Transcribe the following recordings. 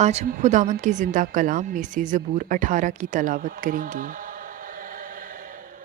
آج ہم خداوند کے زندہ کلام میں سے زبور 18 کی تلاوت کریں گے۔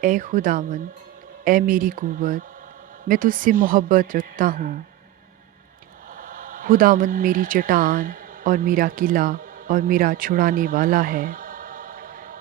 اے خداوند، اے میری قوت، میں تجھ سے محبت رکھتا ہوں۔ خداوند میری چٹان اور میرا قلعہ اور میرا چھڑانے والا ہے۔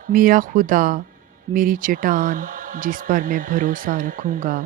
میرا خدا میری چٹان جس پر میں بھروسہ رکھوں گا،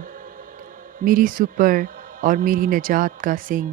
میری سپر اور میری نجات کا سنگ،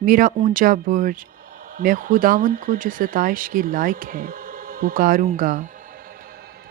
میرا اونچا برج۔ میں خداوند کو جو ستائش کے لائق ہے پکاروں گا۔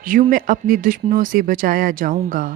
یوں میں اپنے دشمنوں سے بچایا جاؤں گا۔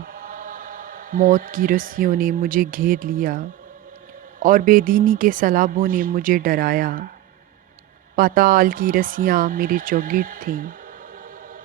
موت کی رسیوں نے مجھے گھیر لیا اور بے دینی کے سلابوں نے مجھے ڈرایا۔ پاتال کی رسیاں میرے چوگرد تھیں،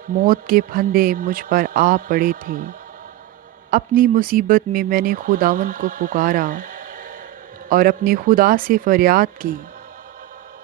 موت کے پھندے مجھ پر آ پڑے تھے۔ اپنی مصیبت میں نے خداوند کو پکارا اور اپنے خدا سے فریاد کی۔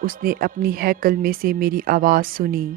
اس نے اپنی ہیکل میں سے میری آواز سنی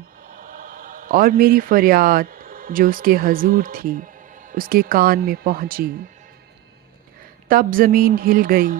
اور میری فریاد جو اس کے حضور تھی اس کے کان میں پہنچی۔ تب زمین ہل گئی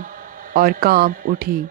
اور کانپ اٹھی،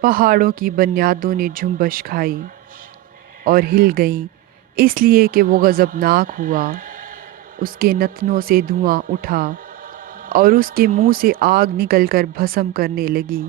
پہاڑوں کی بنیادوں نے جھنبش کھائی اور ہل گئیں، اس لیے کہ وہ غضبناک ہوا۔ اس کے نتنوں سے دھواں اٹھا اور اس کے منہ سے آگ نکل کر بھسم کرنے لگی۔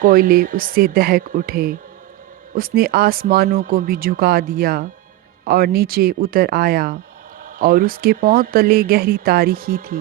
کوئلے اس سے دہک اٹھے، اس نے آسمانوں کو بھی جھکا دیا اور نیچے اتر آیا، اور اس کے پاؤں تلے گہری تاریکی تھی۔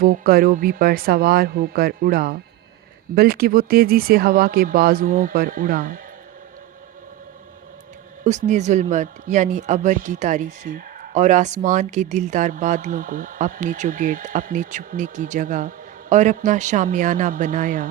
وہ کروبی پر سوار ہو کر اڑا، بلکہ وہ تیزی سے ہوا کے بازوؤں پر اڑا۔ اس نے ظلمت یعنی ابر کی تاریکی اور آسمان کے دلدار بادلوں کو اپنے چوگرد اپنے چھپنے کی جگہ اور اپنا شامیانہ بنایا۔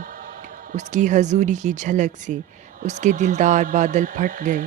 اس کی حضوری کی جھلک سے اس کے دلدار بادل پھٹ گئے،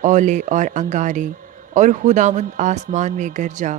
اولے اور انگارے، اور خداوند آسمان میں گرجا۔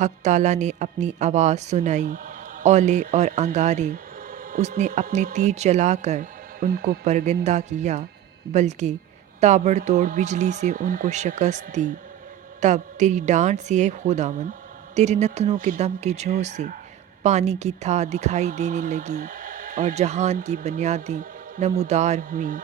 حق تعالیٰ نے اپنی آواز سنائی، اولے اور انگارے۔ اس نے اپنے تیر چلا کر ان کو پرگندہ کیا، بلکہ تابڑ توڑ بجلی سے ان کو شکست دی۔ تب تیری ڈانٹ سے اے خداوند، تیرے نتنوں کے دم کے جھونک سے پانی کی تھا دکھائی دینے لگی اور جہان کی بنیادیں نمودار ہوئیں۔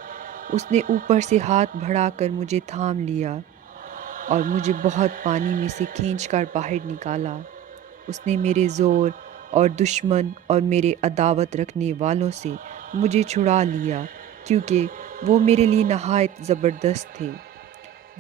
اس نے اوپر سے ہاتھ بڑھا کر مجھے تھام لیا اور مجھے بہت پانی میں سے کھینچ کر باہر نکالا۔ اس نے میرے زور اور دشمن اور میرے عداوت رکھنے والوں سے مجھے چھڑا لیا، کیونکہ وہ میرے لیے نہایت زبردست تھے۔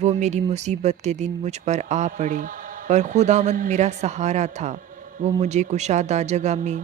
وہ میری مصیبت کے دن مجھ پر آ پڑے، پر خداوند میرا سہارا تھا۔ وہ مجھے کشادہ جگہ میں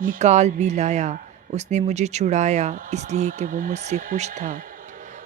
نکال بھی لایا۔ اس نے مجھے چھڑایا اس لیے کہ وہ مجھ سے خوش تھا۔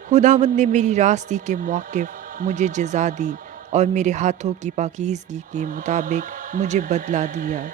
خداوند نے میری راستی کے موقف مجھے جزا دی اور میرے ہاتھوں کی پاکیزگی کے مطابق مجھے بدلہ دیا،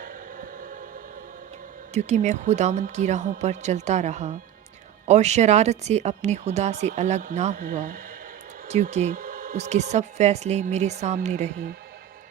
کیونکہ میں خداوند کی راہوں پر چلتا رہا اور شرارت سے اپنے خدا سے الگ نہ ہوا، کیونکہ اس کے سب فیصلے میرے سامنے رہے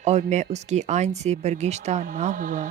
اور میں اس کے آئین سے برگشتہ نہ ہوا۔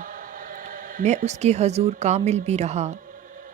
میں اس کے حضور کامل بھی رہا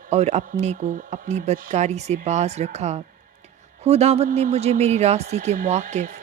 اور اپنے کو اپنی بدکاری سے باز رکھا۔ خداوند نے مجھے میری راستی کے موقف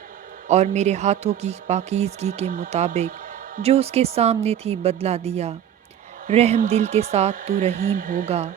اور میرے ہاتھوں کی پاکیزگی کے مطابق جو اس کے سامنے تھی بدلہ دیا۔ رحم دل کے ساتھ تو رحیم ہوگا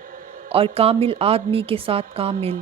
اور کامل آدمی کے ساتھ کامل،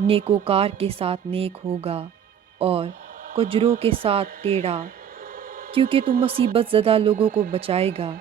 نیکوکار کے ساتھ نیک ہوگا اور کجروں کے ساتھ ٹیڑھا، کیونکہ تو مصیبت زدہ لوگوں کو بچائے گا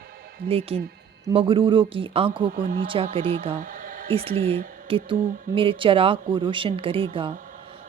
لیکن مغروروں کی آنکھوں کو نیچا کرے گا، اس لیے کہ تو میرے چراغ کو روشن کرے گا۔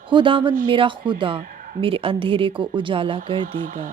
خداوند میرا خدا میرے اندھیرے کو اجالا کر دے گا،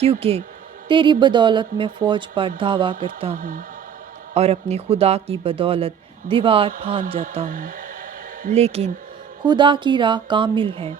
کیونکہ تیری بدولت میں فوج پر دھاوا کرتا ہوں اور اپنے خدا کی بدولت دیوار پھاند جاتا ہوں۔ لیکن خدا کی راہ کامل ہے،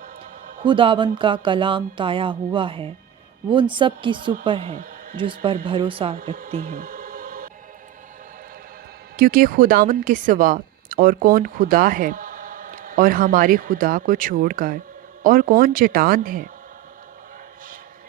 خداوند کا کلام تایا ہوا ہے۔ وہ ان سب کی سپر ہے جو اس پر بھروسہ رکھتے ہیں، کیونکہ خداوند کے سوا اور کون خدا ہے، اور ہمارے خدا کو چھوڑ کر اور کون چٹان ہے۔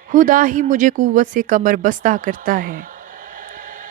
خدا ہی مجھے قوت سے کمر بستہ کرتا ہے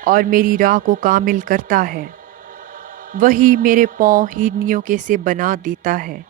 اور میری راہ کو کامل کرتا ہے۔ وہی میرے پاؤں ہرنیوں کے سے بنا دیتا ہے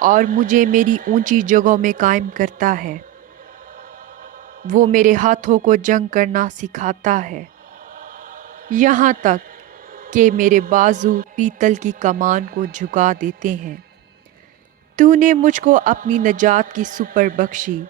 اور مجھے میری اونچی جگہوں میں قائم کرتا ہے۔ وہ میرے ہاتھوں کو جنگ کرنا سکھاتا ہے، یہاں تک کہ میرے بازو پیتل کی کمان کو جھکا دیتے ہیں۔ تو نے مجھ کو اپنی نجات کی سپر بخشی،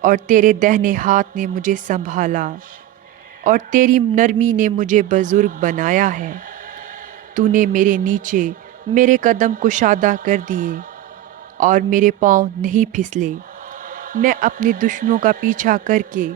اور تیرے دہنے ہاتھ نے مجھے سنبھالا، اور تیری نرمی نے مجھے بزرگ بنایا ہے۔ تو نے میرے نیچے میرے قدم کشادہ کر دیے، اور میرے پاؤں نہیں پھسلے۔ میں اپنے دشمنوں کا پیچھا کر کے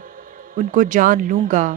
ان کو جان لوں گا،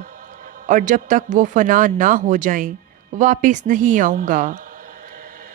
اور جب تک وہ فنا نہ ہو جائیں واپس نہیں آؤں گا۔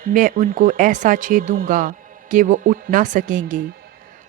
میں ان کو ایسا چھیدوں گا کہ وہ اٹھ نہ سکیں گے،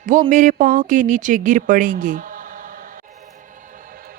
وہ میرے پاؤں کے نیچے گر پڑیں گے۔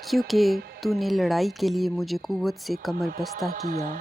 کیونکہ تو نے لڑائی کے لیے مجھے قوت سے کمر بستہ کیا،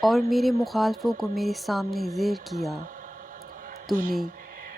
اور میرے مخالفوں کو میرے سامنے زیر کیا۔ تو نے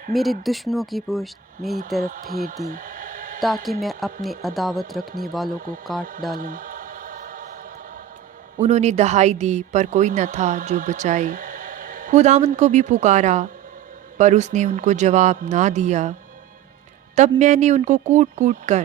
میرے دشمنوں کی پشت میری طرف پھیر دی، تاکہ میں اپنے عداوت رکھنے والوں کو کاٹ ڈالوں۔ انہوں نے دہائی دی پر کوئی نہ تھا جو بچائے، خداوند کو بھی پکارا پر اس نے ان کو جواب نہ دیا۔ تب میں نے ان کو کوٹ کوٹ کر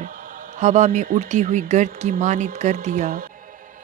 ہوا میں اڑتی ہوئی گرد کی مانند کر دیا۔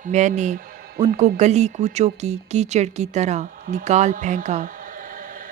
میں نے ان کو گلی کوچوں کی کیچڑ کی طرح نکال پھینکا۔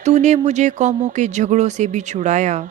تو نے مجھے قوموں کے جھگڑوں سے بھی چھڑایا۔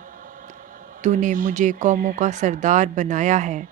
تو نے مجھے قوموں کا سردار بنایا ہے،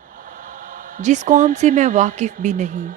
جس قوم سے میں واقف بھی نہیں،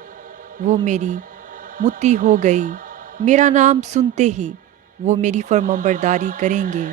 وہ میری متی ہو گئی۔ میرا نام سنتے ہی وہ میری فرمانبرداری کریں گے۔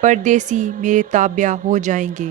پردیسی میرے تابع ہو جائیں گے،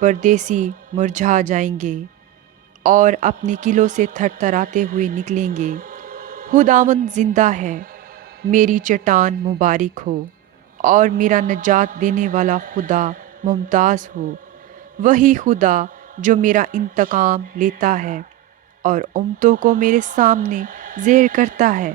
پردیسی مرجھا جائیں گے اور اپنے قلعوں سے تھر تھراتے ہوئے نکلیں گے۔ خداوند زندہ ہے، میری چٹان مبارک ہو، اور میرا نجات دینے والا خدا ممتاز ہو۔ وہی خدا جو میرا انتقام لیتا ہے اور امتوں کو میرے سامنے زیر کرتا ہے،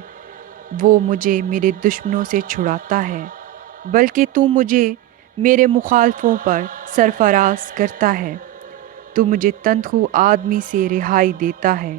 وہ مجھے میرے دشمنوں سے چھڑاتا ہے، بلکہ تو مجھے میرے مخالفوں پر سرفراز کرتا ہے۔ تو مجھے تنخو آدمی سے رہائی دیتا ہے۔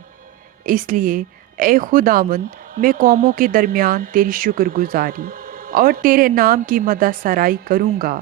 اس لیے اے خداوند، میں قوموں کے درمیان تیری شکر گزاری اور تیرے نام کی مدح سرائی کروں گا۔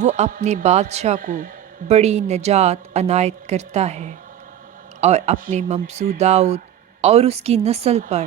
وہ اپنے بادشاہ کو بڑی نجات عنایت کرتا ہے، اور اپنے ممسو داؤد اور اس کی نسل پر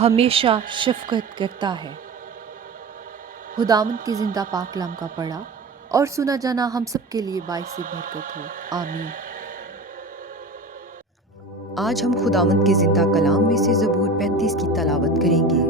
ہمیشہ شفقت کرتا ہے۔ خداوند کے زندہ پاک کلام کا پڑھا اور سنا جانا ہم سب کے لیے باعث برکت ہو، آمین۔ آج ہم خداوند کے زندہ کلام میں سے زبور 35 کی تلاوت کریں گے۔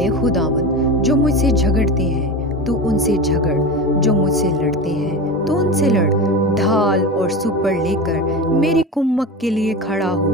اے خداوند، جو مجھ سے جھگڑتے ہیں تو ان سے جھگڑ، جو مجھ سے لڑتے ہیں تو ان سے لڑ۔ ڈھال اور سپر لے کر میری کمک کے لیے کھڑا ہو،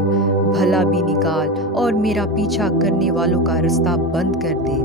بھلا بھی نکال اور میرا پیچھا کرنے والوں کا رستہ بند کر دے۔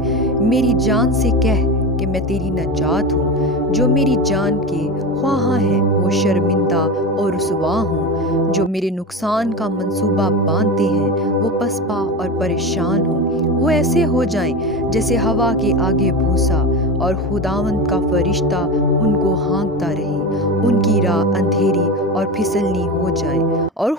میری جان سے کہہ کہ میں تیری نجات ہوں۔ جو میری جان کے خواہاں ہیں وہ شرمندہ اور رسوا ہوں، جو میرے نقصان کا منصوبہ باندھتے ہیں وہ پسپا اور پریشان ہوں۔ وہ ایسے ہو جائیں جیسے ہوا کے آگے بھوسا، اور خداوند کا فرشتہ ان کو ہانکتا رہے۔ ان کی راہ اندھیری اور پھسلنی ہو جائے، اور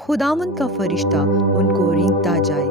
خداوند کا فرشتہ ان کو رینگتا جائے،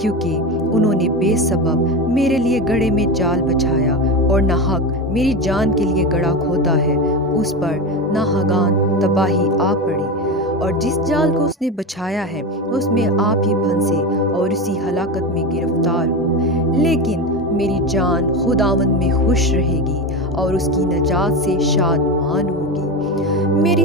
کیونکہ انہوں نے بے سبب میرے لیے گڑھے میں جال بچھایا، اور ناحق میری جان کے لیے گڑھا کھودا ہے۔ اس پر ناہگان تباہی آ پڑی، اور جس جال کو اس نے بچھایا ہے اس میں آپ ہی پھنسے اور اسی ہلاکت میں گرفتار ہو۔ لیکن میری جان خداوند میں خوش رہے گی، اور اس کی نجات سے شادمان ہوگی۔ میری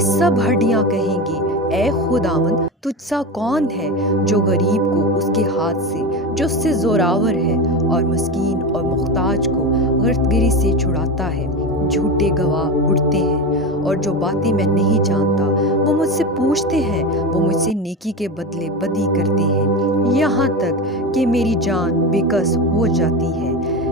سب ہڈیاں کہیں گی، اے خداوند، تجھ سا کون ہے جو غریب کو اس کے ہاتھ سے، جو اس سے زوراور ہے، اور مسکین اور محتاج کو غرت گری سے چھڑاتا ہے۔ جھوٹے گواہ اٹھتے ہیں، اور جو باتیں میں نہیں جانتا وہ مجھ سے پوچھتے ہیں، وہ مجھ سے نیکی کے بدلے بدی کرتے ہیں، یہاں تک کہ میری جان بے کس ہو جاتی ہے۔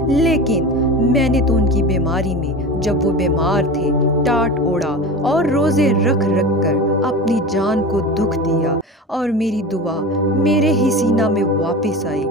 لیکن میں نے تو ان کی بیماری میں، جب وہ بیمار تھے، ٹاٹ اوڑا اور روزے رکھ رکھ کر اپنی جان کو دکھ دیا، اور میری دعا میرے ہی سینہ میں واپس آئی۔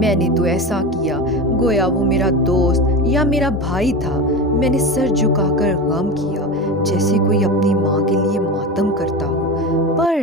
میں نے تو ایسا کیا گویا وہ میرا دوست یا میرا بھائی تھا۔ میں نے سر جھکا کر غم کیا، جیسے کوئی اپنی ماں کے لیے ماتم کرتا ہو۔ پر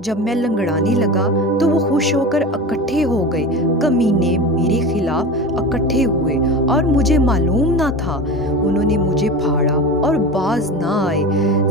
جب میں لنگڑانے لگا تو وہ خوش ہو کر اکٹھے ہو گئے۔ کمینے میرے خلاف اکٹھے ہوئے، اور مجھے معلوم نہ تھا۔ انہوں نے مجھے پھاڑا اور باز نہ آئے۔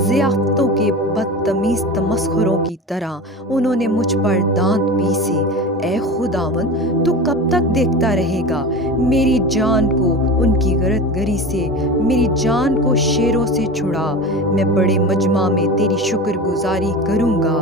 ضیافتوں کے بدتمیز تمسخروں کی طرح انہوں نے مجھ پر دانت پیسے۔ اے خداوند تو کب تک دیکھتا رہے گا؟ میری جان کو ان کی غرت گری سے، میری جان کو شیروں سے چھڑا۔ میں بڑے مجمع میں تیری شکر گزاری کروں گا،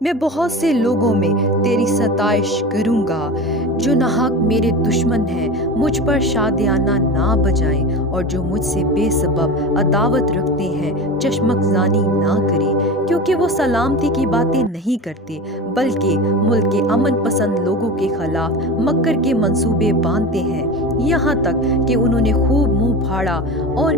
میں بہت سے لوگوں میں تیری ستائش کروں گا۔ جو ناحق میرے دشمن ہیں مجھ پر شادیانہ نہ بجائیں، اور جو مجھ سے بے سبب عداوت رکھتے ہیں چشمک زانی نہ کریں، کیونکہ وہ سلامتی کی باتیں نہیں کرتے بلکہ ملک کے امن پسند لوگوں کے خلاف مکر کے منصوبے باندھتے ہیں، یہاں تک کہ انہوں نے خوب منہ پھاڑا اور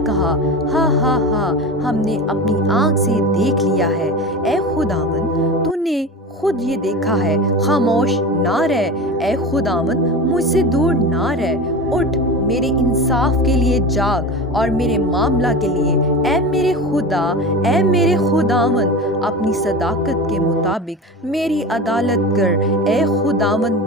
کہا، ہا ہا ہا، ہم نے اپنی آنکھ سے دیکھ لیا ہے۔ اے خداوند تو نے خود یہ دیکھا ہے، خاموش نہ رہ۔ اے خداوند مجھ سے دور نہ رہ، اٹھ میرے انصاف کے لیے جاگ اور میرے معاملہ کے لیے۔ اے میرے خدا، اے میرے خداوند اپنی صداقت کے مطابق میری عدالت کر۔ اے خداوند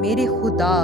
میرے خدا،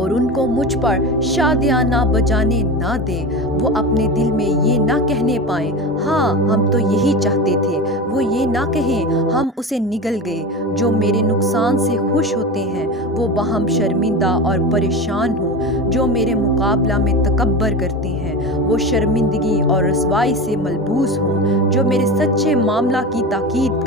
اور ان کو مجھ پر شادیانہ بجانے نہ دے، وہ اپنے دل میں یہ نہ کہنے پائیں، ہاں ہم تو یہی چاہتے تھے، وہ یہ نہ کہیں ہم اسے نگل گئے۔ جو میرے نقصان سے خوش ہوتے ہیں وہ باہم شرمندہ اور پریشان ہوں، جو میرے مقابلہ میں تکبر کرتے ہیں وہ شرمندگی اور رسوائی سے ملبوس ہوں، جو میرے سچے معاملہ کی تاکید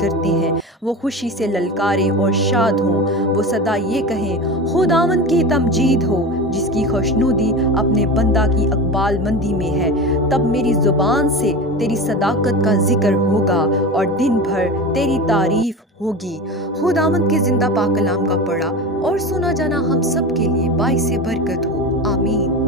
کرتے ہیں وہ خوشی سے للکاریں اور شاد ہوں، وہ سدا یہ کہیں، خداوند کی تمجید ہو، جس کی خوشنودی اپنے بندہ کی اقبال مندی میں ہے۔ تب میری زبان سے تیری صداقت کا ذکر ہوگا اور دن بھر تیری تعریف ہوگی۔ خداوند کے زندہ پاک کلام کا پڑھا اور سنا جانا ہم سب کے لیے باعث برکت ہو، آمین۔